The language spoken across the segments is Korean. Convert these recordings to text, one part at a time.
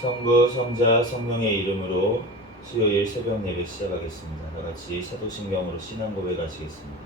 성부, 성자, 성령의 이름으로 수요일 새벽 예배 시작하겠습니다. 다같이 사도신경으로 신앙 고백하시겠습니다.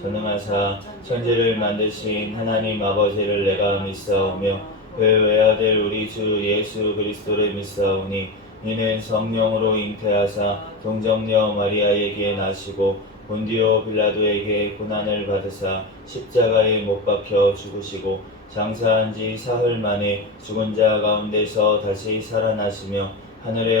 전능하사 천지를 만드신 하나님 아버지를 내가 믿사오며 그 외아들 우리 주 예수 그리스도를 믿사오니 이는 성령으로 잉태하사 동정녀 마리아에게 나시고 본디오 빌라도에게 고난을 받으사 십자가에 못 박혀 죽으시고 장사한 지 사흘 만에 죽은 자 가운데서 다시 살아나시며 하늘에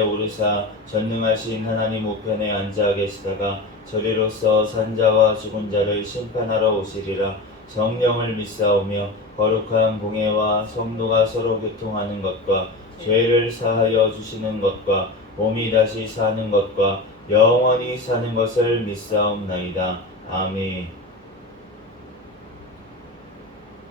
오르사 전능하신 하나님 우편에 앉아 계시다가 저리로서 산자와 죽은 자를 심판하러 오시리라. 성령을 믿사오며 거룩한 공예와 성도가 서로 교통하는 것과 죄를 사하여 주시는 것과 몸이 다시 사는 것과 영원히 사는 것을 믿사옵나이다. 아멘.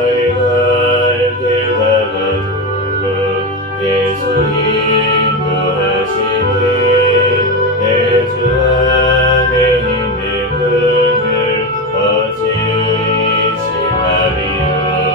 날갈 길다가 두고 예수 인도하시니 내 주 안에 있는 그늘 어찌 의심하리요.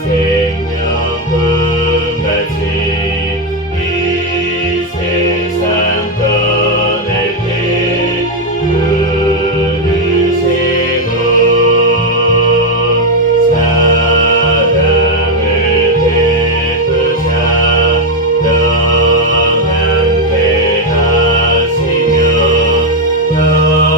생명금같이 이 세상 떠날 때 그를 세고 사랑을 베푸사 영한테 하시며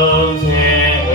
영생을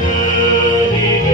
누리게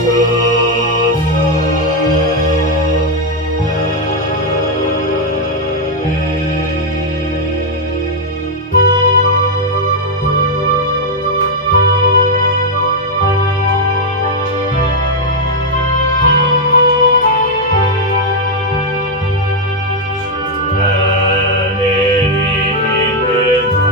하옵소서.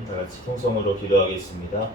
동안 다 같이 통성으로 기도하겠습니다.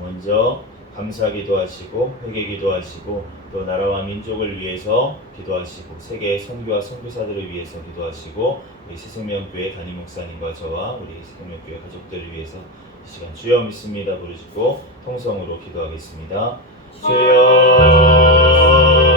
먼저 감사 기도하시고 회개 기도하시고 또 나라와 민족을 위해서 기도하시고 세계 선교와 선교사들을 위해서 기도하시고 우리 새생명교회 담임 목사님과 저와 우리 새생명교회 가족들을 위해서 이 시간 주여 믿습니다 부르시고 통성으로 기도하겠습니다. 주여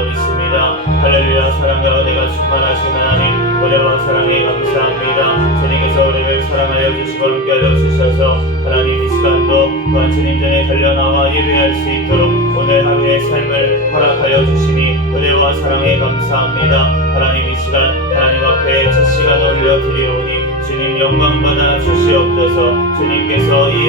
믿습니다. 할렐루야. 사랑과 은혜가 충만하신 하나님, 은혜와 사랑에 감사합니다. 주님께서 우리를 사랑하여 주시고 함께하여 주셔서 하나님 이 시간도 또한 주님 전에 달려나와 예배할 수 있도록 오늘 하루의 삶을 허락하여 주시니 은혜와 사랑에 감사합니다. 하나님 이 시간 하나님 앞에 첫 시간 올려드리오니 주님 영광 받아 주시옵소서. 주님께서 이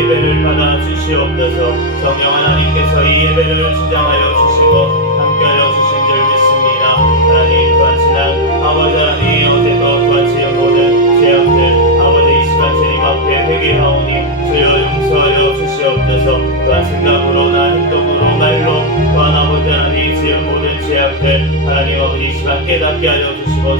예배를 받아 주시옵소서. 성령 하나님께서 이 예배를 주장하여 주시고 함께하여 주신 줄 믿습니다. 하나님 또한 지난 아버지 하나님 어제도 또한 지은 모든 죄악들 아버지 이 시간 주님 앞에 회개하오니 주여 용서하여 주시옵소서. 또한 생각으로나 행동으로 말로 또한 아버지 하나님 지은 모든 죄악들 하나님 아버지 이 시간 깨닫게 하여 주시고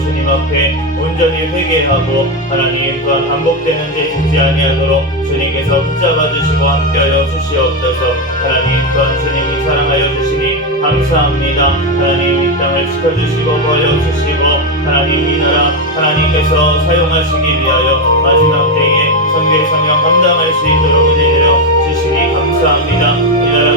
주님 앞에 온전히 회개하고 하나님 또한 반복되는 죄 짓지 아니하도록 주님께서 붙잡아 주시고 함께하여 주시옵소서. 하나님 또한 주님이 사랑하여 주시니 감사합니다. 하나님 이 땅을 지켜주시고 버려주시고 하나님 이 나라 하나님께서 사용하시기 위하여 마지막 때에 선교의 사명 감당할 수 있도록 은혜를 주시니 감사합니다. 이 나라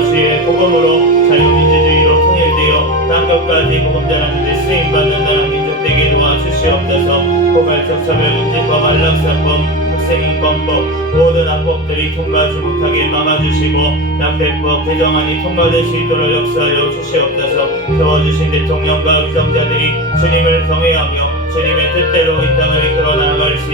주의 복음으로 자유민주주의로 통일되어 땅끝까지 복음 전하는 데 쓰임받는 나라 민족 되게 도와주시옵소서. 포괄적 차별금지법 안락사법 학생인권법 모든 악법들이 통과하지 못하게 막아주시고 낙태법 개정안이 통과될 수 있도록 역사하여 주시옵소서. 세워주신 대통령과 의정자들이 주님을 경외하며 주님의 뜻대로 이 땅을 이끌어 나아갈 수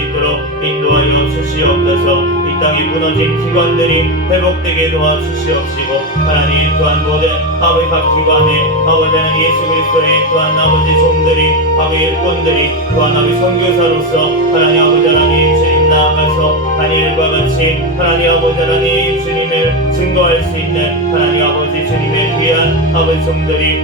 있도록 인도하여 주시옵소서. 이 땅에 무너진 기관들이 회복되게 도와주시옵시고 하나님 또한 모든 아버지 각 기관에 아버지는 예수 그리스도의 또한 아버지 종들이 아버지 일꾼들이 또한 아버지 선교사로서 하나님 아버지 하나님 주님 나아가서 다니엘과 같이 하나님 아버지 하나님 주님을 증거할 수 있는 하나님 아버지 주님의 귀한 아버지 종들이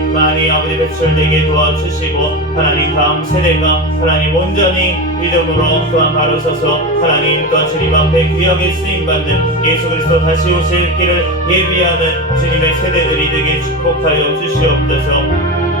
많이 아버지 배출되게 도와주시고 하나님 다음 세대가 하나님 온전히 믿음으로 또한 바로 서서 하나님 또한 주님 앞에 귀하게 쓰임받는 예수 그리스도 다시 오실 길을 예비하는 주님의 세대들이 되게 축복하여 주시옵소서.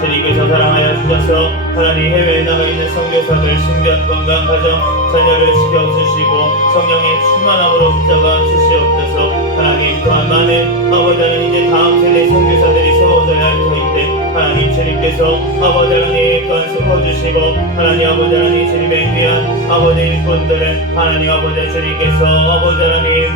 주님께서 사랑하여 주셔서 하나님 해외에 나가 있는 선교사들 신변 건강 가정 자녀를 지켜주시고 성령의 충만함으로 붙잡아 주시옵소서. 하나님 또한 많은 아버지는 이제 다음 세대 선교사들이 세워져야 할 터인데 하나님 주님께서 아버지 하나님 또한 세워주시고 하나님 아버지 하나님 주님의 귀한 아버지 일꾼들을 하나님 아버지 주님께서 아버지 하나님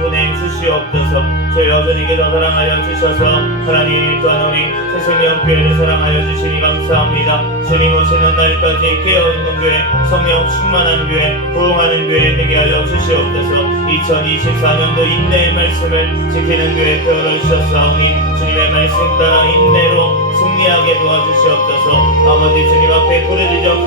보내주시옵소서. 저희 주님께서 사랑하여 주셔서 하나님 또한 우리 새생명교회를 사랑하여 주시니 감사합니다. 주님 오시는 날까지 깨어있는 교회 성령 충만한 교회 부흥하는 교회 되게 하여 주시옵소서. 2024년도 인내의 말씀을 지키는 교회 되어주셨사오니 주님의 말씀 따라 인내로 승리하게 도와주시옵소서. 아버지 주님 앞에 부르짖어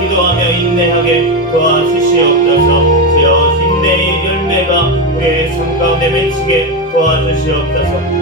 기도하며 인내하게 도와주시옵소서. 주여 인내의 열매가 우리의 삶 가운데 맺히게 도와주시옵소서.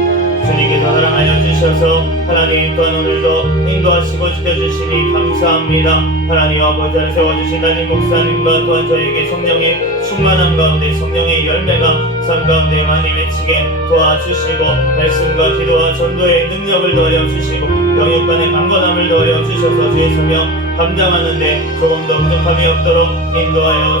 주님께서 사랑하여 주셔서 하나님 또한 오늘도 인도하시고 지켜주시니 감사합니다. 하나님 아버지 세워주신 담임 목사님과 또한 저에게 성령의 충만한 가운데 성령의 열매가 삶 가운데 많이 맺히게 도와주시고 말씀과 기도와 전도의 능력을 더하여 주시고 영육 간의 강건함을 더하여 주셔서 주의 소명 감당하는데 조금 더 부족함이 없도록 인도하여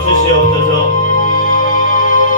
주시옵소서.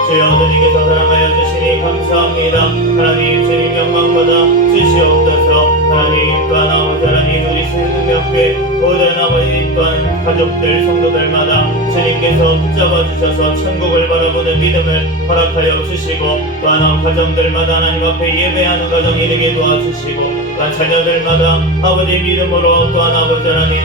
주여 주님께서 사랑하여 주시니 감사합니다. 하나님 주님 영광받아 주시옵소서. 하나님 또한 아버지 하나님 우리 새생명교회 모든 아버지 또한 가족들 성도들마다 주님께서 붙잡아 주셔서 천국을 바라보는 믿음을 허락하여 주시고 또한 가정들마다 하나님 앞에 예배하는 가정이 되게 도와주시고 또한 자녀들마다 아버지 믿음으로 또한 아버지 하나님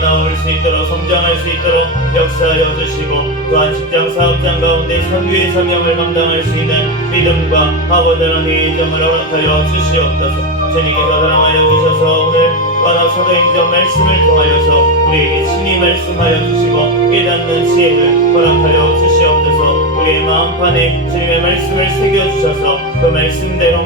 나올 수 있도록 성장할 수 있도록 역사하여 주시고 또한 직장 사업장 가운데 선교의 사명을 감당할 수 있는 믿음과 아버지 하나님의 점을 허락하여 주시옵소서. 주님께서 사랑하여 주셔서 오늘 또한 사도행전 말씀을 통하여서 우리에게 친히 말씀하여 주시고 깨닫는 지혜를 허락하여 주시옵소서. 우리의 마음판에 주님의 말씀을 새겨주셔서 그 말씀대로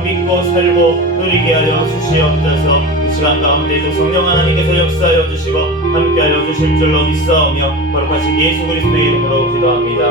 믿고 살고 누리게 하여 주시옵소서. 이 시간 가운데도 성령 하나님께서 역사하여 주시고 함께하여 주실 줄로 믿사오며 거룩하신 예수 그리스도의 이름으로 기도합니다.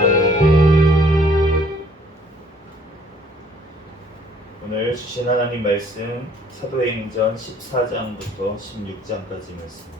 아멘. 주신 하나님 말씀 사도행전 14장부터 16장까지 말씀.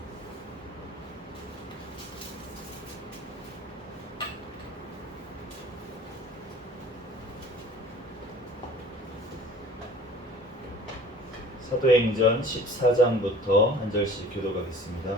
사도행전 14장부터 한 절씩 교독하겠습니다.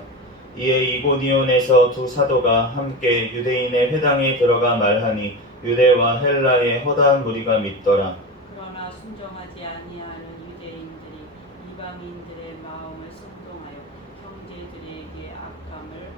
이에 이고니온에서 두 사도가 함께 유대인의 회당에 들어가 말하니 유대와 헬라의 허다한 무리가 믿더라. 그러나 순종하지 아니하는 유대인들이 이방인들의 마음을 선동하여 형제들에게 악감을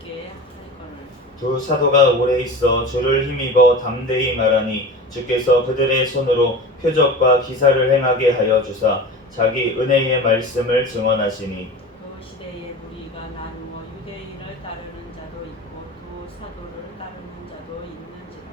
품게 하거늘. 두 사도가 오래 있어 주를 힘입어 담대히 말하니 주께서 그들의 손으로 표적과 기사를 행하게 하여 주사 자기 은혜의 말씀을 증언하시니 그 시대에 무리가 나누어 유대인을 따르는 자도 있고 두 사도를 따르는 자도 있는지라.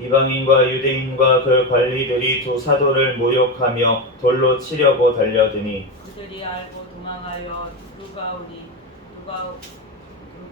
이방인과 유대인과 그 관리들이 두 사도를 모욕하며 돌로 치려고 달려드니 그들이 알고 도망하여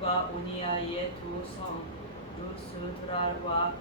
루가오니아의 두 성 루스드라와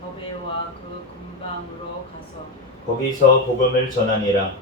더베와 그 근방으로 가서 거기서 복음을 전하니라.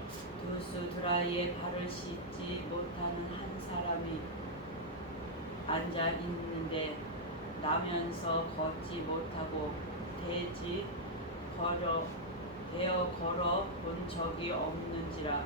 루스드라의 발을 씻지 못하는 한 사람이 앉아 있는데 나면서 걷지 못하고 되어 걸어 본 적이 없는지라.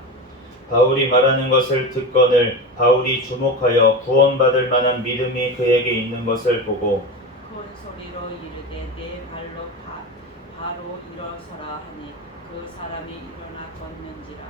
바울이 말하는 것을 듣거늘 바울이 주목하여 구원받을 만한 믿음이 그에게 있는 것을 보고 큰 소리로 이르되 내 발로 바로 일어서라 하니 그 사람이 일어나 걷는지라.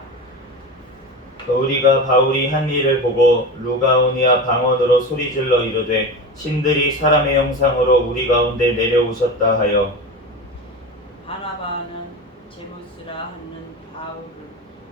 우리가 바울이 한 일을 보고 루가오니아 방언으로 소리질러 이르되 신들이 사람의 형상으로 우리 가운데 내려오셨다 하여 바나바는 제무스라 하는 바울을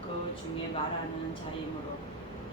그 중에 말하는 자이므로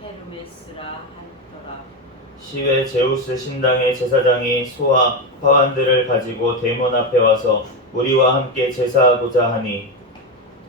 헤르메스라 하더라. 시외 제우스 신당의 제사장이 소와 화환들을 가지고 대문 앞에 와서 우리와 함께 제사하고자 하니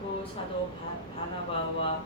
두 사도 바나바와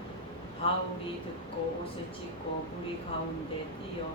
바울이 듣고 옷을 찢고 무리 가운데 뛰어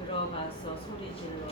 들어가서 소리질러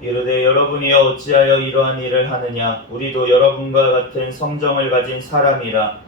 이르되 여러분이 어찌하여 이러한 일을 하느냐 우리도 여러분과 같은 성정을 가진 사람이라.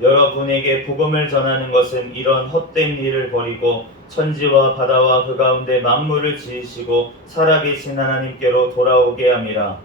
여러분에게 복음을 전하는 것은 이런 헛된 일을 버리고 천지와 바다와 그 가운데 만물을 지으시고 살아계신 하나님께로 돌아오게 함이라.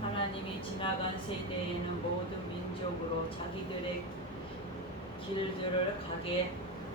하나님이 지나간 세대에는 모든 민족으로 자기들의 길들을 가게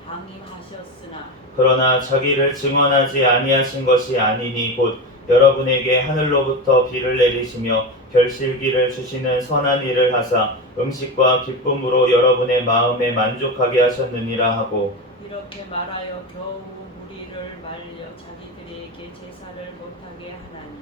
방임하셨으나 그러나 자기를 증언하지 아니하신 것이 아니니 곧 여러분에게 하늘로부터 비를 내리시며 결실기를 주시는 선한 일을 하사 음식과 기쁨으로 여러분의 마음에 만족하게 하셨느니라 하고 이렇게 말하여 겨우 무리를 말려 자기들에게 제사를 못하게 하나니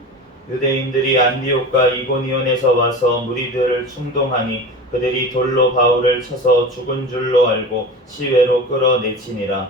유대인들이 안디옥과 이고니온에서 와서 무리들을 충동하니 그들이 돌로 바울을 쳐서 죽은 줄로 알고 시외로 끌어내치니라.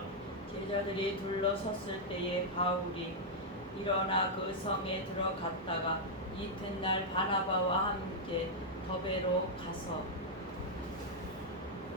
제자들이 둘러섰을 때에 바울이 일어나 그 성에 들어갔다가 이튿날 바나바와 함께 더베로 가서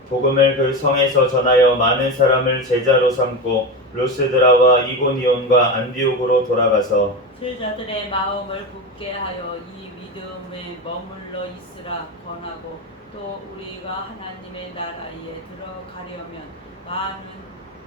복음을 그 성에서 전하여 많은 사람을 제자로 삼고 루스드라와 이고니온과 안디옥으로 돌아가서 제자들의 마음을 굳게 하여 이 믿음에 머물러 있으라 권하고 또 우리가 하나님의 나라에 들어가려면 많은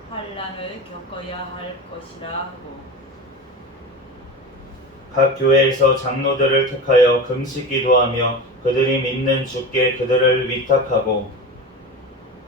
환난을 겪어야 할 것이라 하고 각 교회에서 장로들을 택하여 금식 기도하며 그들이 믿는 주께 그들을 위탁하고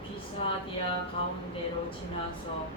비사디아 가운데로 지나서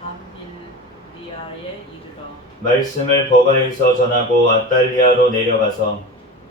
밤빌리아에 이르러 말씀을 버가에서 전하고 아달리아로 내려가서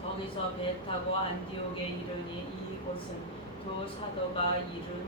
거기서 배 타고 안디옥에 이르니 이곳은 두 사도가 이룬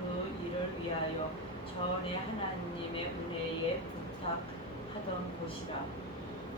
그 일을 위하여 전에 하나님의 은혜에 부탁하던 곳이라.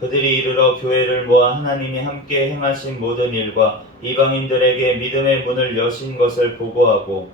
그들이 이르러 교회를 모아 하나님이 함께 행하신 모든 일과 이방인들에게 믿음의 문을 여신 것을 보고하고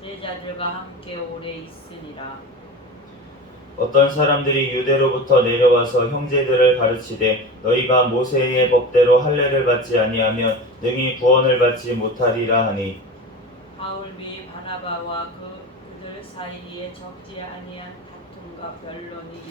제자들과 함께 오래 있으니라. 어떤 사람들이 유대로부터 내려와서 형제들을 가르치되 너희가 모세의 법대로 할례를 받지 아니하면 능히 구원을 받지 못하리라 하니 바울 및 바나바와 그들 사이에 적지 아니한 다툼과 변론이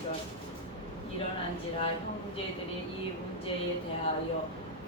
일어난지라 형제들이 이 문제에 대하여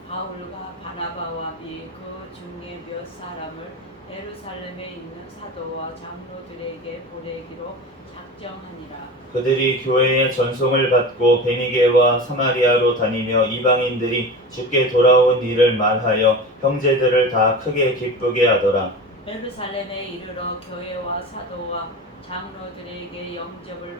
바울과 바나바와 및 그 중에 몇 사람을 예루살렘에 있는 사도와 장로들에게 보내기로 작정하니라. 그들이 교회의 전송을 받고 베니게와 사마리아로 다니며 이방인들이 주께 돌아온 일을 말하여 형제들을 다 크게 기쁘게 하더라. 예루살렘에 이르러 교회와 사도와 장로들에게 영접을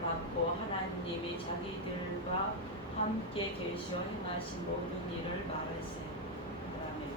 받고 하나님이 자기들과 함께 계시어 행하신 모든 일을 말하세. 아멘.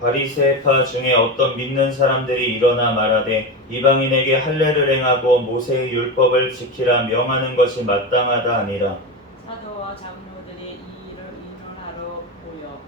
바리새파 중에 어떤 믿는 사람들이 일어나 말하되 이방인에게 할례를 행하고 모세의 율법을 지키라 명하는 것이 마땅하다 하니라. 사도와 장로들이 이 일을 의논하러 모여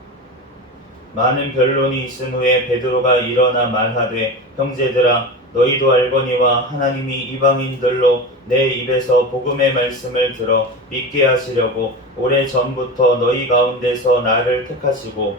많은 변론이 있은 후에 베드로가 일어나 말하되 형제들아 너희도 알거니와 하나님이 이방인들로 내 입에서 복음의 말씀을 들어 믿게 하시려고 오래 전부터 너희 가운데서 나를 택하시고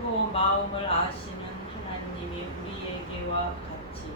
또 마음을 아시는 하나님이 우리에게와 같이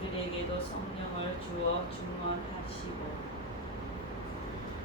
그들에게도 성령을 주어 증언하시고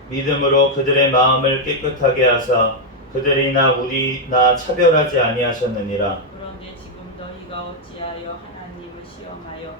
믿음으로 그들의 마음을 깨끗하게 하사 그들이나 우리나 차별하지 아니하셨느니라. 그런데 지금 너희가 어찌하여 하나님을 시험하여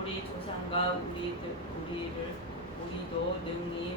우리 조상과 우리도 능히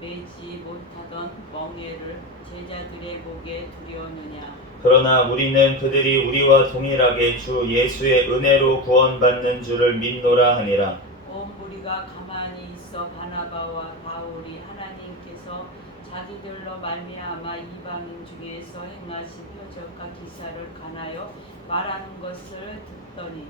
매지 못하던 멍에를 제자들의 목에 두려느냐. 그러나 우리는 그들이 우리와 동일하게 주 예수의 은혜로 구원받는 줄을 믿노라 하니라. 온 무리가 가만히 있어 바나바와 바울이 하나님께서 자기들로 말미암아 이방인 중에서 행하신 표적과 기사를 가나요 말하는 것을 듣더니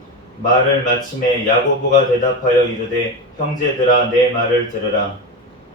말을 마침에 야고보가 대답하여 이르되 형제들아 내 말을 들으라.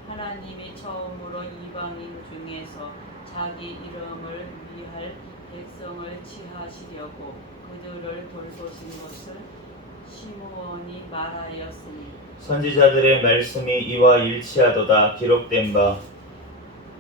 하나님이 처음으로 이방인 중에서 자기 이름을 위할 백성을 취하시려고 그들을 돌보신 것을 시므온이 말하였으니 선지자들의 말씀이 이와 일치하도다. 기록된 바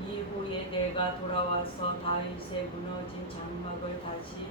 이후에 내가 돌아와서 다윗의 무너진 장막을 다시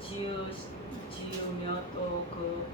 지으며 또 그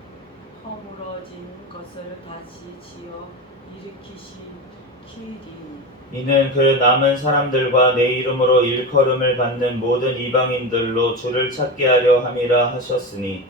허물어진 것을 다시 지어 일으키시리니 이는 그 남은 사람들과 내 이름으로 일컬음을 받는 모든 이방인들로 주를 찾게 하려 함이라 하셨으니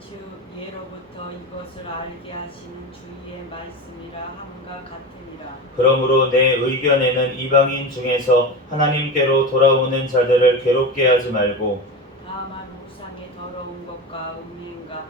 즉 예로부터 이것을 알게 하시는 주의 말씀이라 함과 같으니라. 그러므로 내 의견에는 이방인 중에서 하나님께로 돌아오는 자들을 괴롭게 하지 말고 다만 우상의 더러운 것과 음행과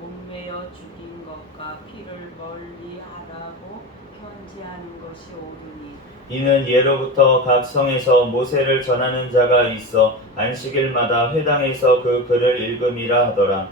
목매어 죽인 것과 피를 멀리하라고 편지하는 것이 옳으니 이는 예로부터 각 성에서 모세를 전하는 자가 있어 안식일마다 회당에서 그 글을 읽음이라 하더라.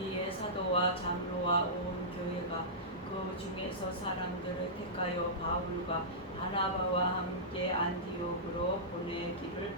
이에 사도와 장로와 온 교회가 그 중에서 사람들을 택하여 바울과 바나바와 함께 안디옥으로 보내기를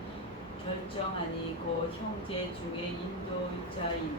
결정하니 곧 형제 중에 인도자인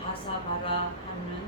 바사바라 하는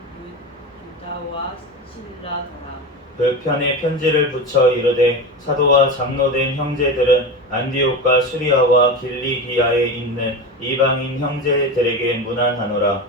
유다와 실라더라. 그 편에 편지를 붙여 이르되 사도와 장로된 형제들은 안디옥과 수리아와 길리기아에 있는 이방인 형제들에게 문안하노라.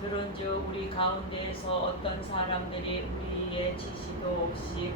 들은즉 우리 가운데에서 어떤 사람들이 우리의 지시도 없이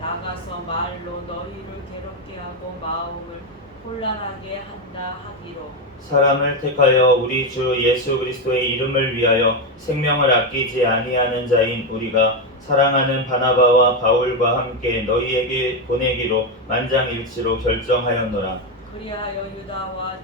나가서 말로 너희를 괴롭게 하고 마음을 혼란하게 한다 하기로 사람을 택하여 우리 주 예수 그리스도의 이름을 위하여 생명을 아끼지 아니하는 자인 우리가 사랑하는 바나바와 바울과 함께 너희에게 보내기로 만장일치로 결정하였노라. 그리하여 유다와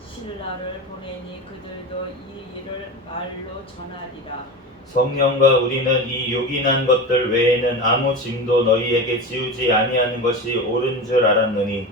실라를 보내니 그들도 이 일을 말로 전하리라. 성령과 우리는 이 요긴한 것들 외에는 아무 짐도 너희에게 지우지 아니하는 것이 옳은 줄 알았느니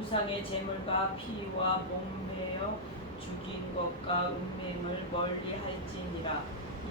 우상의 제물과 피와 목매어 죽인 것과 음행을 멀리할지니라.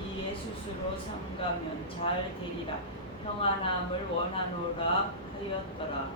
이에 스스로 삼가면 잘 되리라. 평안함을 원하노라 하였더라.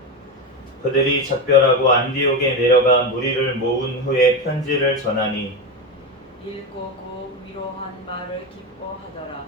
그들이 작별하고 안디옥에 내려가 무리를 모은 후에 편지를 전하니 읽고 그 위로한 말을 기뻐하더라.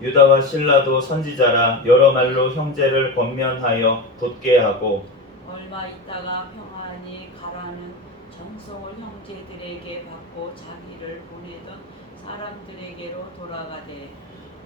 유다와 실라도 선지자라 여러 말로 형제를 권면하여 굳게 하고 얼마 있다가 평안히 가라는 전송을 형제들에게 받고 자기를 보내던 사람들에게로 돌아가되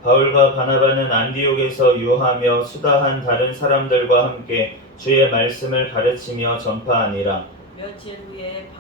바울과 바나바는 안디옥에서 유하며 수다한 다른 사람들과 함께 주의 말씀을 가르치며 전파하니라. 며칠 후에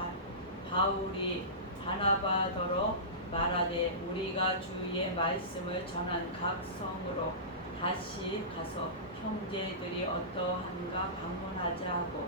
바울이 바나바더러 말하되 우리가 주의 말씀을 전한 각 성으로 다시 가서 형제들이 어떠한가 방문하자 하고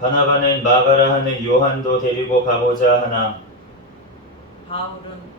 바나바는 마가라 하는 요한도 데리고 가고자 하나 바울은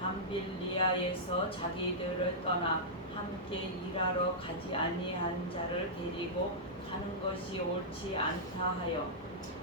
밤빌리아에서 자기들을 떠나 함께 일하러 가지 아니한 자를 데리고 가는 것이 옳지 않다 하여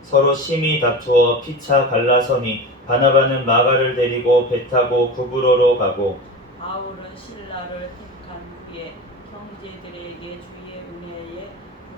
서로 심히 다투어 피차 갈라서니 바나바는 마가를 데리고 배 타고 구브로로 가고 바울은 신라를 택한 후에 형제들에게 주의 은혜에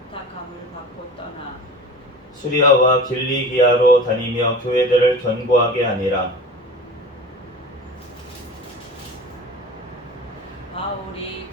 부탁함을 받고 떠나 수리아와 길리기아로 다니며 교회들을 견고하게 하니라. 바울이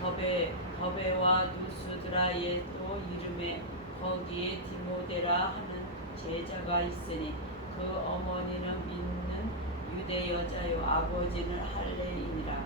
더베와 누스드라에도 이름에 거기에 디모데라 하는 제자가 있으니 그 어머니는 믿는 유대 여자요 아버지는 할례인이라.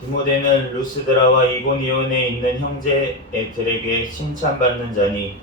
디모데는 루스드라와 이고니온에 있는 형제들에게 칭찬받는 자니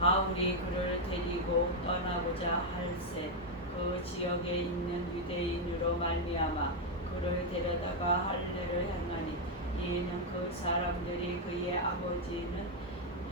바울이 그를 데리고 떠나고자 할새 그 지역에 있는 유대인으로 말미암아 그를 데려다가 할례를 행하니 이에는 그 사람들이 그의 아버지는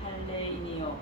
할례인이요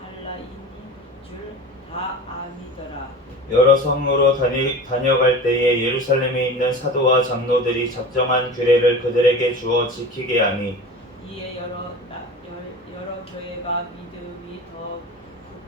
할라인인 줄 다 아미더라. 여러 성으로 다녀갈 때에 예루살렘에 있는 사도와 장로들이 작정한 규례를 그들에게 주어 지키게 하니 이에 여러 교회가 믿음이 더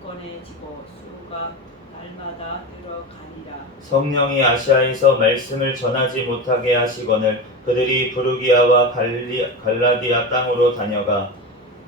굳건해지고 수가 날마다 늘어가니라. 성령이 아시아에서 말씀을 전하지 못하게 하시거늘 그들이 부르기아와 갈라디아 땅으로 다녀가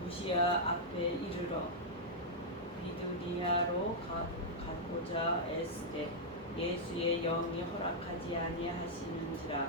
무시아 앞에 이르러 비두니아로 가고자 애쓰되 예수의 영이 허락하지 아니하시는지라.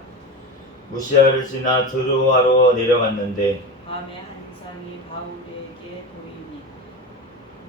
무시아를 지나 드로아로 내려갔는데 밤에 한 상이 바울에게 보이니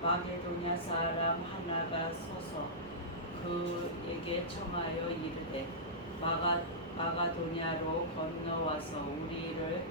마게도냐 사람 하나가 서서 그에게 청하여 이르되 마가도냐로 건너와서 우리를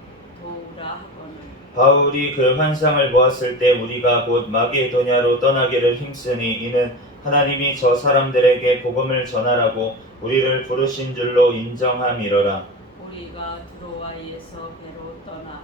도우라 하거늘 바울이 그 환상을 보았을 때 우리가 곧 마게도냐로 떠나기를 힘쓰니 이는 하나님이 저 사람들에게 복음을 전하라고 우리를 부르신 줄로 인정함이러라. 우리가 드로아에서 배로 떠나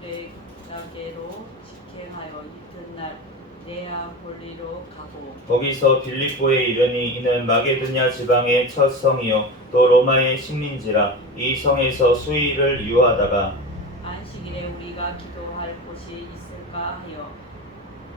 사모레가게로 직행하여 이튿날 네아폴리로 가고 거기서 빌립보에 이르니 이는 마게도냐 지방의 첫 성이요 또 로마의 식민지라. 이 성에서 수일을 유하다가 안식일에 우리가 기도할 곳이 있을까 하여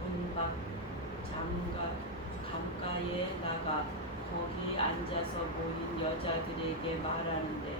문밖 강가에 나가 거기 앉아서 모인 여자들에게 말하는데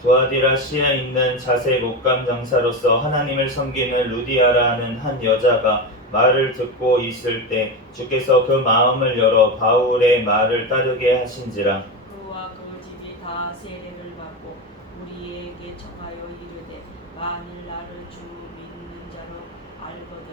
두아디라시아에 있는 자색 옷감 장사로서 하나님을 섬기는 루디아라는 한 여자가 말을 듣고 있을 때 주께서 그 마음을 열어 바울의 말을 따르게 하신지라. 그와 그 집이 다 세례를 받고 우리에게 청하여 이르되 만일 나를 주 믿는 자로 알거든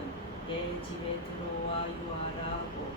내 집에 들어와 유하라 하고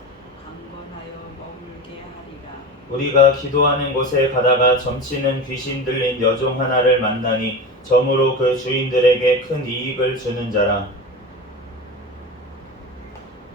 강건하여 머물게 하리라. 우리가 기도하는 곳에 가다가 점치는 귀신 들린 여종 하나를 만나니 점으로 그 주인들에게 큰 이익을 주는 자라.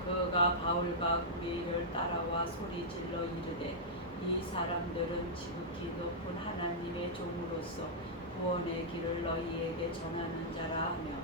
그가 바울과 우리를 따라와 소리질러 이르되 이 사람들은 지극히 높은 하나님의 종으로서 구원의 길을 너희에게 전하는 자라 하며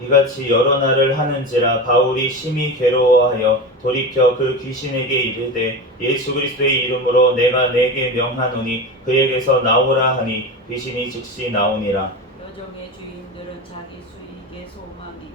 이같이 여러 날을 하는지라. 바울이 심히 괴로워하여 돌이켜 그 귀신에게 이르되 예수 그리스도의 이름으로 내가 내게 명하노니 그에게서 나오라 하니 귀신이 즉시 나오니라. 여종의 주인들은 자기 수익의 소망이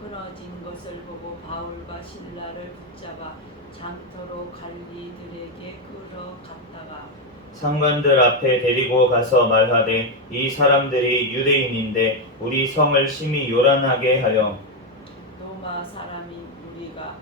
끊어진 것을 보고 바울과 신라를 붙잡아 장터로 갈리들에게 끌어갔다가 상관들 앞에 데리고 가서 말하되 이 사람들이 유대인인데 우리 성을 심히 요란하게 하여 로마 사람인 우리가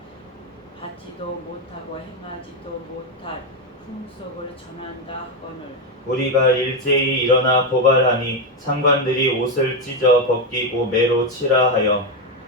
받지도 못하고 행하지도 못할 풍속을 전한다 하거늘 우리가 일제히 일어나 고발하니 상관들이 옷을 찢어 벗기고 매로 치라 하여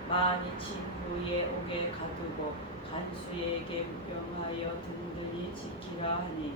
많이 친 후에 옥에 가두고 간수에게 명하여 든든히 지키라 하니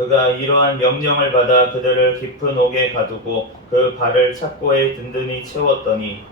그가 이러한 명령을 받아 그들을 깊은 옥에 가두고 그 발을 착고에 든든히 채웠더니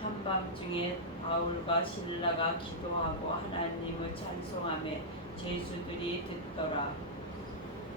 한밤중에 바울과 실라가 기도하고 하나님을 찬송하며 죄수들이 듣더라.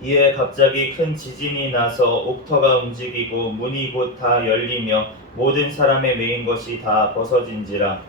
이에 갑자기 큰 지진이 나서 옥터가 움직이고 문이 곧 다 열리며 모든 사람의 메인 것이 다 벗어진지라.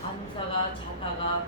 간사가 자다가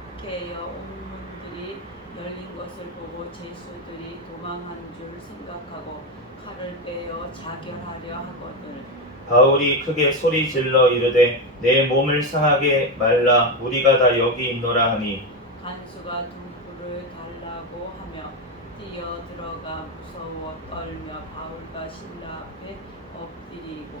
깨어 옥문들이 열린 것을 보고 죄수들이 도망한 줄 생각하고 칼을 빼어 자결하려 하거늘 바울이 크게 소리 질러 이르되 내 몸을 상하게 말라 우리가 다 여기 있노라 하니 간수가 둘불을 달라고 하며 뛰어 들어가 무서워 떨며 바울과 실라 앞에 엎드리고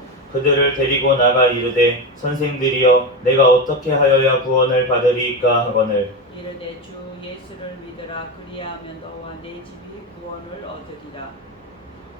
그들을 데리고 나가 이르되 선생들이여 내가 어떻게 하여야 구원을 받으리이까 하거늘 이르되 주 예수를 믿으라 그리하면 너와 내 집이 구원을 얻으리라.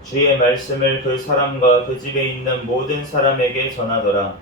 주의 말씀을 그 사람과 그 집에 있는 모든 사람에게 전하더라.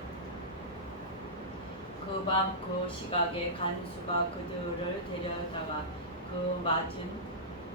그 밤 그 시각에 간수가 그들을 데려다가 그 맞은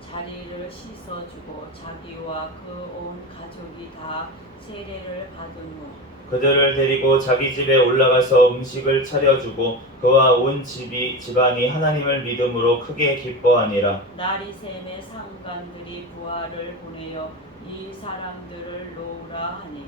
자리를 씻어주고 자기와 그 온 가족이 다 세례를 받은 후 그들을 데리고 자기 집에 올라가서 음식을 차려주고 그와 온 집안이 하나님을 믿음으로 크게 기뻐하니라. 날이 샘에 상관들이 부하를 보내어 이 사람들을 놓으라 하니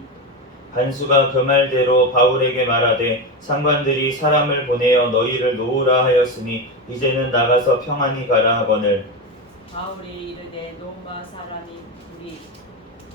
간수가 그 말대로 바울에게 말하되 상관들이 사람을 보내어 너희를 놓으라 하였으니 이제는 나가서 평안히 가라 하거늘 바울이 이르되 로마 사람이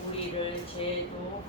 우리를 죄도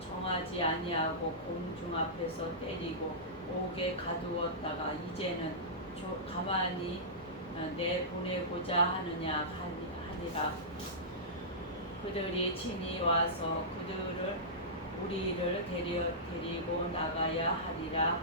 정하지 아니하고 공중 앞에서 때리고 옥에 가두었다가 이제는 가만히 내보내고자 하느냐 하니라. 그들이 친히 와서 우리를 데리고 나가야 하리라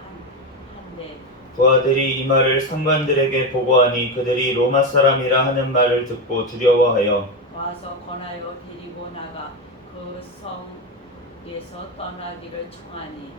한데 부하들이 이 말을 상관들에게 보고하니 그들이 로마 사람이라 하는 말을 듣고 두려워하여 와서 권하여 데리고 나가 그 성에서 떠나기를 청하니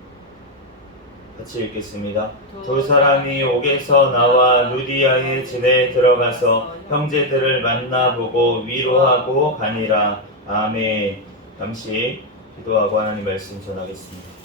같이 읽겠습니다. 두 사람이 옥에서 나와 루디아의 집에 들어가서 형제들을 만나보고 위로하고 가니라. 아멘. 잠시 기도하고 하나님 말씀 전하겠습니다.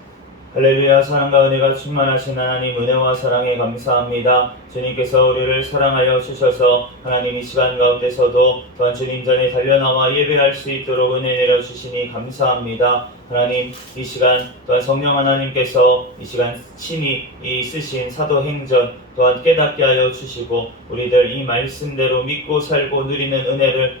할렐루야. 사랑과 은혜가 충만하신 하나님 은혜와 사랑에 감사합니다. 주님께서 우리를 사랑하여 주셔서 하나님 이 시간 가운데서도 또한 주님 전에 달려나와 예배할 수 있도록 은혜 내려주시니 감사합니다. 하나님 이 시간 또한 성령 하나님께서 이 시간 친히 이 쓰신 사도행전 또한 깨닫게 하여 주시고 우리들 이 말씀대로 믿고 살고 누리는 은혜를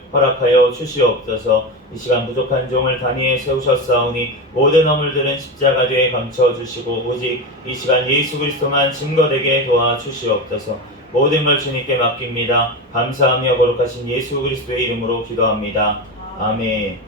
허락하여 주시옵소서. 이 시간 부족한 종을 단위에 세우셨사오니 모든 허물들은 십자가뒤에 감춰주시고 오직 이 시간 예수 그리스도만 증거되게 도와주시옵소서. 모든 걸 주님께 맡깁니다. 감사하며 거룩하신 예수 그리스도의 이름으로 기도합니다. 아멘.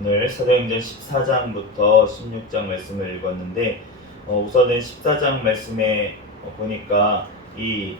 오늘 사도행전 14장부터 16장 말씀을 읽었는데 우선은 14장 말씀에 보니까 이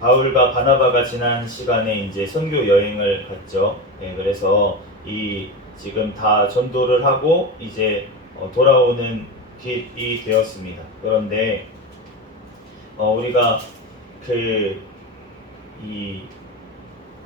바울과 바나바가 지난 시간에 이제 선교 여행을 갔죠. 그래서 이 지금 다 전도를 하고 이제 돌아오는 길이 되었습니다. 그런데 우리가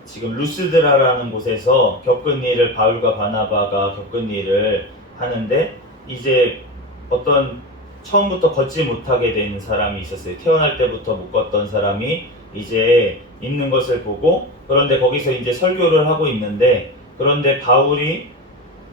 지금 루스드라라는 곳에서 겪은 일을 바울과 바나바가 겪은 일을 하는데 이제 어떤 처음부터 걷지 못하게 된 사람이 있었어요. 태어날 때부터 못 걷던 사람이 이제 있는 것을 보고 그런데 거기서 이제 설교를 하고 있는데 그런데 바울이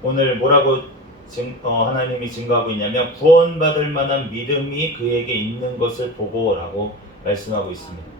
오늘 뭐라고 하나님이 증거하고 있냐면 구원받을 만한 믿음이 그에게 있는 것을 보고라고 말씀하고 있습니다.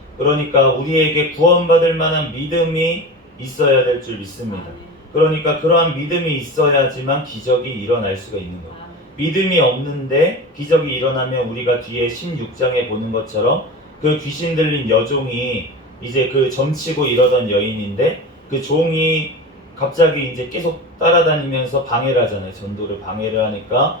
그러니까 우리에게 구원받을 만한 믿음이 있어야 될 줄 믿습니다. 그러니까 그러한 믿음이 있어야지만 기적이 일어날 수가 있는 거예요. 믿음이 없는데 기적이 일어나면 우리가 뒤에 16장에 보는 것처럼 그 귀신 들린 여종이 이제 그 점치고 이러던 여인인데 그 종이 갑자기 이제 계속 따라다니면서 방해를 하잖아요. 전도를 방해를 하니까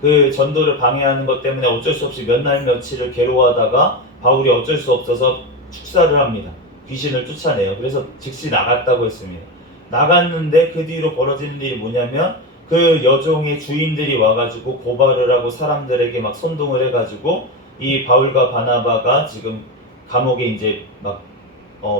그 전도를 방해하는 것 때문에 어쩔 수 없이 몇 날 며칠을 괴로워하다가 바울이 어쩔 수 없어서 축사를 합니다. 귀신을 쫓아내요. 그래서 즉시 나갔다고 했습니다. 나갔는데 그 뒤로 벌어지는 일이 뭐냐면 그 여종의 주인들이 와가지고 고발을 하고 사람들에게 막 선동을 해가지고 이 바울과 바나바가 지금 감옥에 이제 막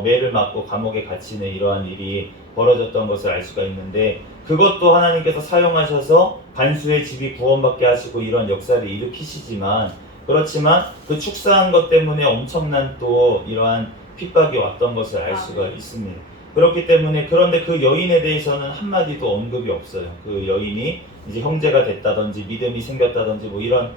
매를 맞고 감옥에 갇히는 이러한 일이 벌어졌던 것을 알 수가 있는데, 그것도 하나님께서 사용하셔서 간수의 집이 구원받게 하시고 이런 역사를 일으키시지만, 그렇지만 그 축사한 것 때문에 엄청난 또 이러한 핍박이 왔던 것을 알 수가 있습니다. 그렇기 때문에, 그런데 그 여인에 대해서는 한마디도 언급이 없어요. 그 여인이 이제 형제가 됐다든지 믿음이 생겼다든지 뭐 이런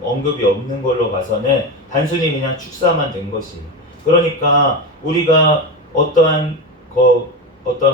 언급이 없는 걸로 봐서는 단순히 그냥 축사만 된 것이에요. 그러니까 우리가 어떠한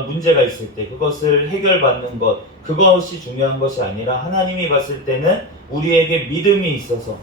문제가 있을 때 그것을 해결받는 것, 그것이 중요한 것이 아니라 하나님이 봤을 때는 우리에게 믿음이 있어서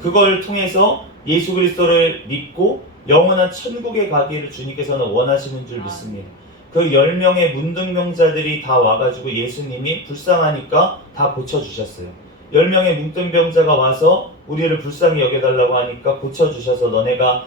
그걸 통해서 예수 그리스도를 믿고 영원한 천국에 가기를 주님께서는 원하시는 줄 믿습니다. 그 10명의 문둥병자들이 다 와가지고 예수님이 불쌍하니까 다 고쳐주셨어요. 10명의 문둥병자가 와서 우리를 불쌍히 여겨달라고 하니까 고쳐주셔서 너네가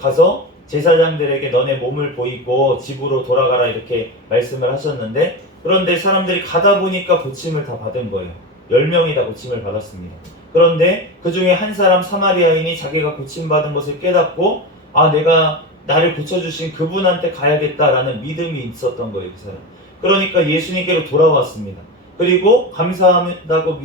가서 제사장들에게 너네 몸을 보이고 집으로 돌아가라 이렇게 말씀을 하셨는데, 그런데 사람들이 가다 보니까 고침을 다 받은 거예요. 10명이 다 고침을 받았습니다. 그런데 그 중에 한 사람 사마리아인이 자기가 고침받은 것을 깨닫고 내가 나를 고쳐주신 그분한테 가야겠다라는 믿음이 있었던 거예요. 그 사람. 그러니까 예수님께로 돌아왔습니다. 그리고 감사하다고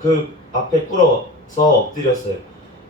그 앞에 꿇어서 엎드렸어요.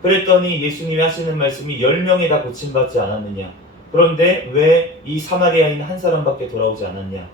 그랬더니 예수님이 하시는 말씀이 10명이 다 고침받지 않았느냐, 그런데 왜 이 사마리아인 한 사람밖에 돌아오지 않았냐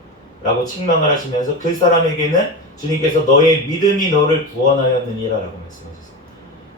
라고 책망을 하시면서 그 사람에게는 주님께서 너의 믿음이 너를 구원하였느니라 라고 말씀하셨어요.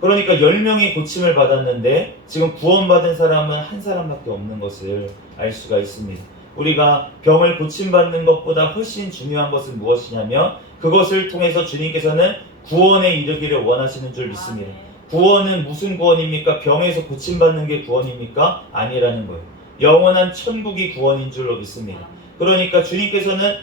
그러니까 10명이 고침을 받았는데 지금 구원받은 사람은 한 사람밖에 없는 것을 알 수가 있습니다. 우리가 병을 고침받는 것보다 훨씬 중요한 것은 무엇이냐면, 그것을 통해서 주님께서는 구원에 이르기를 원하시는 줄 믿습니다. 구원은 무슨 구원입니까? 병에서 고침받는 게 구원입니까? 아니라는 거예요. 영원한 천국이 구원인 줄로 믿습니다. 그러니까 주님께서는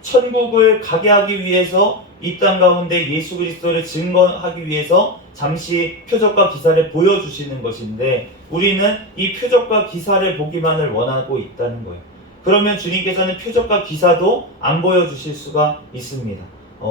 천국을 가게 하기 위해서 이 땅 가운데 예수 그리스도를 증거하기 위해서 잠시 표적과 기사를 보여주시는 것인데, 우리는 이 표적과 기사를 보기만을 원하고 있다는 거예요. 그러면 주님께서는 표적과 기사도 안 보여주실 수가 있습니다.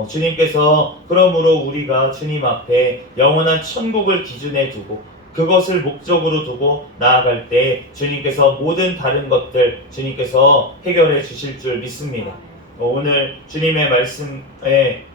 주님께서 그러므로 우리가 주님 앞에 영원한 천국을 기준에 두고 그것을 목적으로 두고 나아갈 때 주님께서 모든 다른 것들 주님께서 해결해 주실 줄 믿습니다. 오늘 주님의 말씀에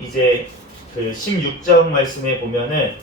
이제 그 16장 말씀에 보면은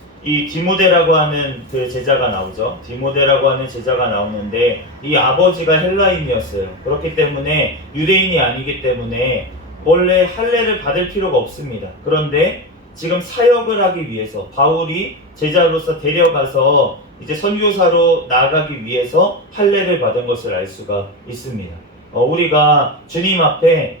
이 디모데라고 하는 그 제자가 나오죠. 디모데라고 하는 제자가 나오는데 이 아버지가 헬라인이었어요. 그렇기 때문에 유대인이 아니기 때문에 원래 할례를 받을 필요가 없습니다. 그런데 지금 사역을 하기 위해서 바울이 제자로서 데려가서 이제 선교사로 나아가기 위해서 할례를 받은 것을 알 수가 있습니다. 우리가 주님 앞에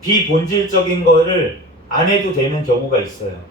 비본질적인 거를 안 해도 되는 경우가 있어요.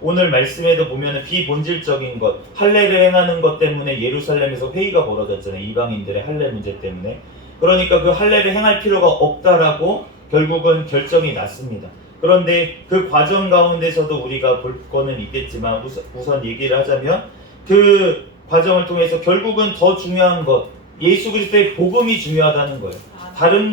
오늘 말씀에도 보면 비본질적인 것, 할례를 행하는 것 때문에 예루살렘에서 회의가 벌어졌잖아요. 이방인들의 할례 문제 때문에. 그러니까 그 할례를 행할 필요가 없다라고 결국은 결정이 났습니다. 그런데 그 과정 가운데서도 우리가 볼 거는 있겠지만 우선 얘기를 하자면 그 과정을 통해서 결국은 더 중요한 것, 예수 그리스도의 복음이 중요하다는 거예요. 다른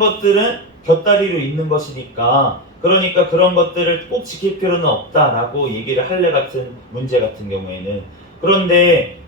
것들은 곁다리로 있는 것이니까, 그러니까 그런 것들을 꼭 지킬 필요는 없다라고 얘기를 할례 같은 문제 같은 경우에는. 그런데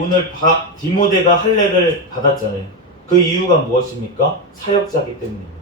오늘 디모데가 할례를 받았잖아요. 그 이유가 무엇입니까? 사역자이기 때문입니다.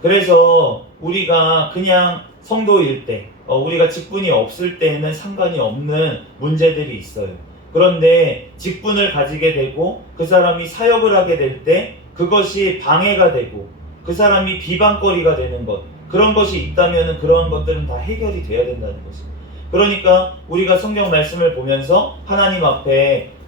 그래서 우리가 그냥 성도일 때, 우리가 직분이 없을 때에는 상관이 없는 문제들이 있어요. 그런데 직분을 가지게 되고 그 사람이 사역을 하게 될 때 그것이 방해가 되고 그 사람이 비방거리가 되는 것, 그런 것이 있다면 그러한 것들은 다 해결이 돼야 된다는 것입니다. 그러니까 우리가 성경 말씀을 보면서 하나님 앞에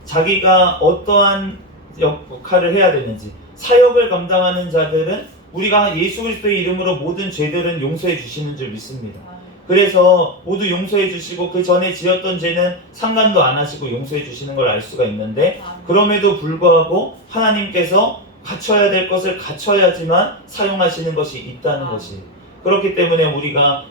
자기가 어떠한 역할을 해야 되는지, 사역을 감당하는 자들은 우리가 예수 그리스도의 이름으로 모든 죄들은 용서해 주시는 줄 믿습니다. 그래서 모두 용서해 주시고 그 전에 지었던 죄는 상관도 안 하시고 용서해 주시는 걸 알 수가 있는데, 그럼에도 불구하고 하나님께서 갖춰야 될 것을 갖춰야지만 사용하시는 것이 있다는 것이. 그렇기 때문에 우리가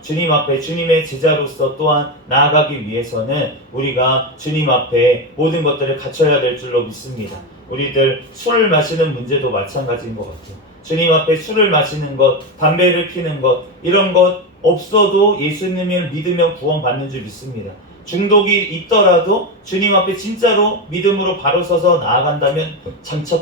주님 앞에 주님의 제자로서 또한 나아가기 위해서는 우리가 주님 앞에 모든 것들을 갖춰야 될 줄로 믿습니다. 우리들 술을 마시는 문제도 마찬가지인 것 같아요. 주님 앞에 술을 마시는 것, 담배를 피는 것, 이런 것 없어도 예수님을 믿으면 구원받는 줄 믿습니다. 중독이 있더라도 주님 앞에 진짜로 믿음으로 바로 서서 나아간다면 장차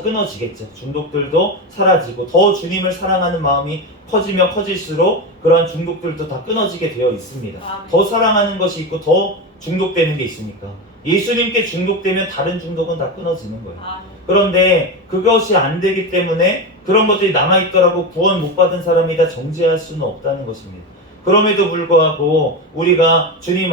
끊어지겠죠. 중독들도 사라지고 더 주님을 사랑하는 마음이 커지면 커질수록 그러한 중독들도 다 끊어지게 되어 있습니다. 더 사랑하는 것이 있고 더 중독되는 게 있으니까. 예수님께 중독되면 다른 중독은 다 끊어지는 거예요. 그런데 그것이 안 되기 때문에 그런 것들이 남아있더라고 구원 못 받은 사람이 다 정죄할 수는 없다는 것입니다. 그럼에도 불구하고 우리가 주님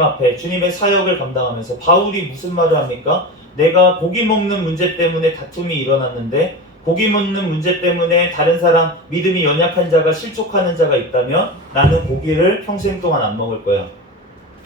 앞에 주님의 사역을 감당하면서 바울이 무슨 말을 합니까? 내가 고기 먹는 문제 때문에 다툼이 일어났는데 고기 먹는 문제 때문에 다른 사람 믿음이 연약한 자가 실족하는 자가 있다면 나는 고기를 평생 동안 안 먹을 거야.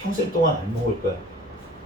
평생 동안 안 먹을 거야.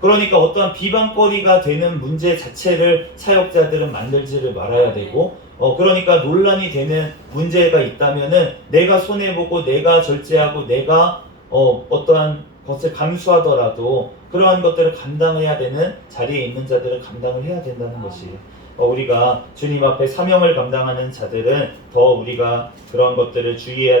그러니까 어떠한 비방거리가 되는 문제 자체를 사역자들은 만들지를 말아야 되고 그러니까 논란이 되는 문제가 있다면은 내가 손해보고 내가 절제하고 내가 어떠한 것을 감수하더라도 그러한 것들을 감당해야 되는 자리에 있는 자들은 감당을 해야 된다는 것이에요. 우리가 주님 앞에 사명을 감당하는 자들은 더 우리가 그런 것들을 주의해야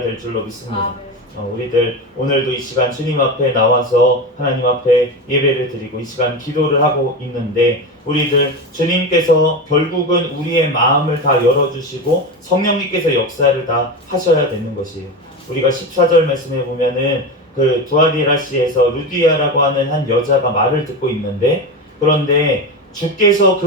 될 줄로 믿습니다. 우리들 오늘도 이 시간 주님 앞에 나와서 하나님 앞에 예배를 드리고 이 시간 기도를 하고 있는데 우리들 주님께서 결국은 우리의 마음을 다 열어주시고 성령님께서 역사를 다 하셔야 되는 것이에요. 우리가 14절 말씀에 보면은 그 두아디라시에서 루디아라고 하는 한 여자가 말을 듣고 있는데 그런데 주께서 그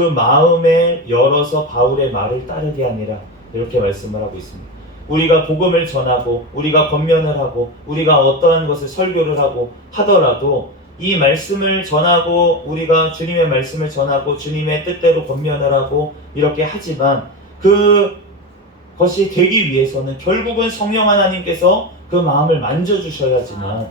마음에 열어서 바울의 말을 따르게 하니라 이렇게 말씀을 하고 있습니다. 우리가 복음을 전하고 우리가 권면을 하고 우리가 어떠한 것을 설교를 하고 하더라도 이 말씀을 전하고 우리가 주님의 말씀을 전하고 주님의 뜻대로 권면을 하고 이렇게 하지만 그것이 되기 위해서는 결국은 성령 하나님께서 그 마음을 만져주셔야지만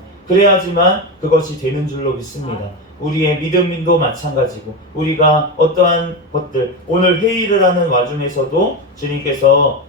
그래야지만 그것이 되는 줄로 믿습니다. 우리의 믿음도 마찬가지고 우리가 어떠한 것들 오늘 회의를 하는 와중에서도 주님께서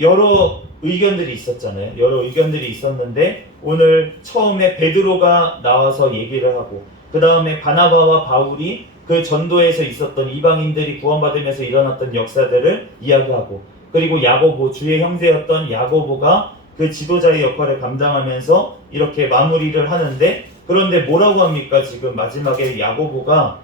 여러 의견들이 있었잖아요. 여러 의견들이 있었는데 오늘 처음에 베드로가 나와서 얘기를 하고 그 다음에 바나바와 바울이 그 전도에서 있었던 이방인들이 구원받으면서 일어났던 역사들을 이야기하고 그리고 야고보 주의 형제였던 야고보가 그 지도자의 역할을 감당하면서 이렇게 마무리를 하는데 그런데 뭐라고 합니까? 지금 마지막에 야고보가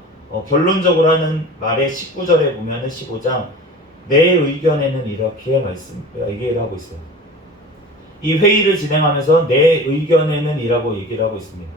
결론적으로 하는 말의 19절에 보면은 15장 내 의견에는 이렇게 얘기를 하고 있어요. 이 회의를 진행하면서 내 의견에는 이라고 얘기를 하고 있습니다.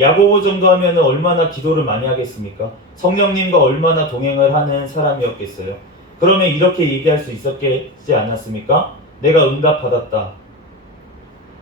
야고보 정도 하면 얼마나 기도를 많이 하겠습니까? 성령님과 얼마나 동행을 하는 사람이었겠어요? 그러면 이렇게 얘기할 수 있었겠지 않았습니까? 내가 응답받았다.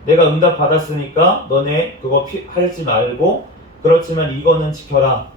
내가 응답받았으니까 너네 그거 하지 말고 그렇지만 이거는 지켜라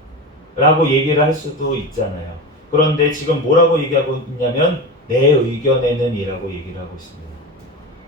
라고 얘기를 할 수도 있잖아요. 그런데 지금 뭐라고 얘기하고 있냐면 내 의견에는 이라고 얘기를 하고 있습니다.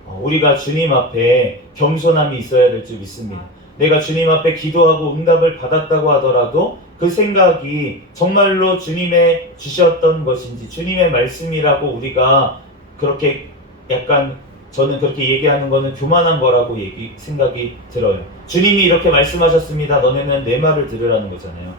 우리가 주님 앞에 겸손함이 있어야 될 줄 믿습니다. 내가 주님 앞에 기도하고 응답을 받았다고 하더라도 그 생각이 정말로 주님의 주셨던 것인지 주님의 말씀이라고 우리가 그렇게 약간 저는 그렇게 얘기하는 거는 교만한 거라고 생각이 들어요. 주님이 이렇게 말씀하셨습니다. 너네는 내 말을 들으라는 거잖아요.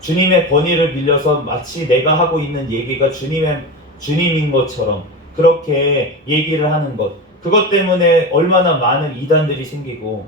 주님의 권위를 빌려서 마치 내가 하고 있는 얘기가 주님인 것처럼 그렇게 얘기를 하는 것. 그것 때문에 얼마나 많은 이단들이 생기고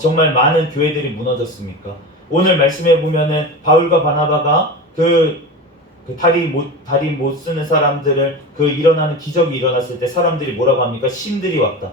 정말 많은 교회들이 무너졌습니까? 오늘 말씀해 보면은 바울과 바나바가 다리 못 쓰는 사람들을 일어나는 기적이 일어났을 때 사람들이 뭐라고 합니까? 신들이 왔다.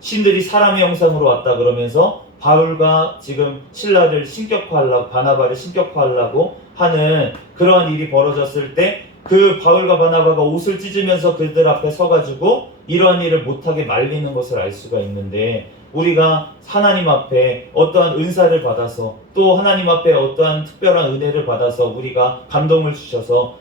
신들이 사람의 형상으로 왔다 그러면서 바울과 지금 신라를 신격화하려고 바나바를 신격화하려고 하는 그러한 일이 벌어졌을 때 그 바울과 바나바가 옷을 찢으면서 그들 앞에 서가지고 이러한 일을 못하게 말리는 것을 알 수가 있는데 우리가 하나님 앞에 어떠한 은사를 받아서 또 하나님 앞에 어떠한 특별한 은혜를 받아서 우리가 감동을 주셔서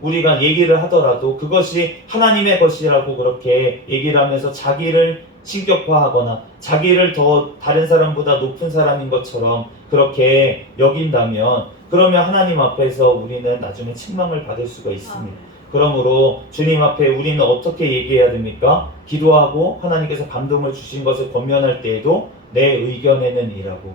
우리가 얘기를 하더라도 그것이 하나님의 것이라고 그렇게 얘기를 하면서 자기를 신격화하거나 자기를 더 다른 사람보다 높은 사람인 것처럼 그렇게 여긴다면 그러면 하나님 앞에서 우리는 나중에 책망을 받을 수가 있습니다. 그러므로 주님 앞에 우리는 어떻게 얘기해야 됩니까? 기도하고 하나님께서 감동을 주신 것을 권면할 때에도 내 의견에는 이라고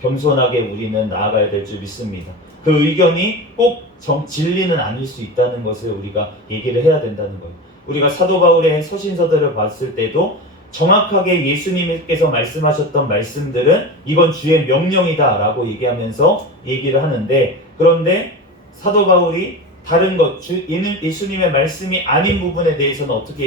겸손하게 우리는 나아가야 될 줄 믿습니다. 그 의견이 꼭 진리는 아닐 수 있다는 것을 우리가 얘기를 해야 된다는 거예요. 우리가 사도 바울의 서신서들을 봤을 때도 정확하게 예수님께서 말씀하셨던 말씀들은 이건 주의 명령이다 라고 얘기하면서 얘기를 하는데, 그런데 사도 바울이 다른 것, 예수님의 말씀이 아닌 부분에 대해서는 어떻게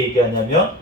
얘기하냐면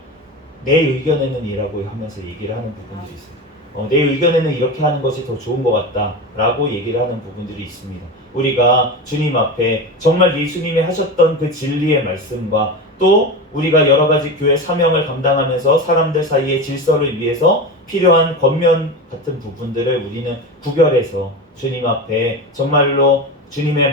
내 의견에는 이라고 하면서 얘기를 하는 부분들이 있어요. 내 의견에는 이렇게 하는 것이 더 좋은 것 같다 라고 얘기를 하는 부분들이 있습니다. 우리가 주님 앞에 정말 예수님이 하셨던 그 진리의 말씀과 또 우리가 여러 가지 교회 사명을 감당하면서 사람들 사이의 질서를 위해서 필요한 겉면 같은 부분들을 우리는 구별해서 주님 앞에 정말로 주님의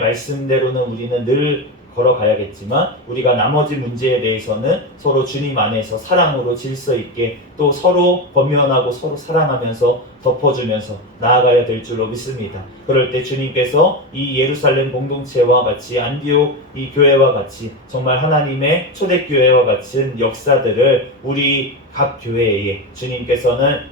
말씀대로는 우리는 늘 걸어가야겠지만, 우리가 나머지 문제에 대해서는 서로 주님 안에서 사랑으로 질서 있게 또 서로 권면하고 서로 사랑하면서 덮어주면서 나아가야 될 줄로 믿습니다. 그럴 때 주님께서 이 예루살렘 공동체와 같이 안디옥 이 교회와 같이 정말 하나님의 초대교회와 같은 역사들을 우리 각 교회에 주님께서는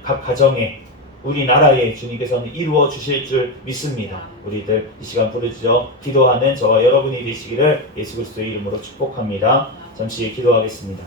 각 가정에 우리나라에 주님께서는 이루어 주실 줄 믿습니다. 우리들 이 시간 부르짖어 기도하는 저와 여러분이 되시기를 예수 그리스도의 이름으로 축복합니다. 잠시 기도하겠습니다.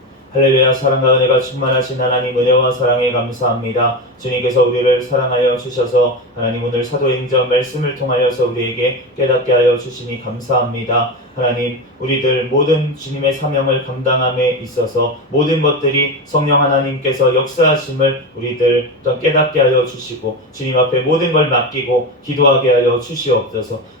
할렐루야. 사랑과 은혜가 충만하신 하나님, 은혜와 사랑에 감사합니다. 주님께서 우리를 사랑하여 주셔서 하나님 오늘 사도행전 말씀을 통하여서 우리에게 깨닫게 하여 주시니 감사합니다. 하나님, 우리들 모든 주님의 사명을 감당함에 있어서 모든 것들이 성령 하나님께서 역사하심을 우리들 또 깨닫게 하여 주시고 주님 앞에 모든 걸 맡기고 기도하게 하여 주시옵소서.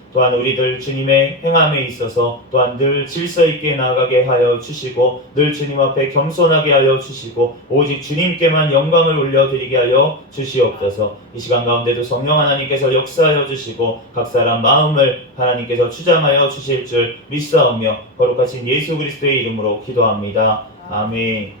또한 우리들 주님의 행함에 있어서 또한 늘 질서 있게 나아가게 하여 주시고 늘 주님 앞에 겸손하게 하여 주시고 오직 주님께만 영광을 올려드리게 하여 주시옵소서. 이 시간 가운데도 성령 하나님께서 역사하여 주시고 각 사람 마음을 하나님께서 주장하여 주실 줄 믿사오며 거룩하신 예수 그리스도의 이름으로 기도합니다. 아멘.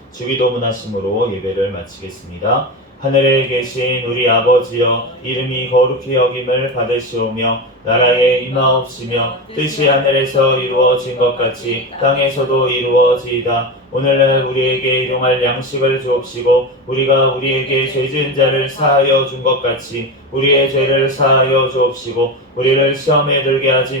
주기도 문하심으로 예배를 마치겠습니다. 하늘에 계신 우리 아버지여, 이름이 거룩히 여김을 받으시오며 나라에 임하옵시며 뜻이 하늘에서 이루어진 것 같이 땅에서도 이루어지이다. 오늘날 우리에게 일용할 양식을 주옵시고 우리가 우리에게 죄 지은 자를 사하여 준 것 같이 우리의 죄를 사하여 주옵시고 우리를 시험에 들게 하지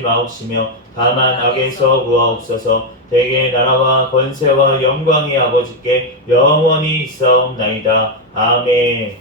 마옵시며 다만 악에서 구하옵소서. 대개 나라와 권세와 영광이 아버지께 영원히 있사옵나이다. 아멘.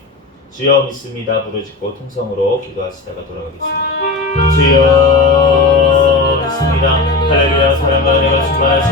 주여 믿습니다. 부르짖고 통성으로 기도하시다가 돌아가겠습니다. 주여 믿습니다. 할렐루야. 사랑과 은혜가 충만하신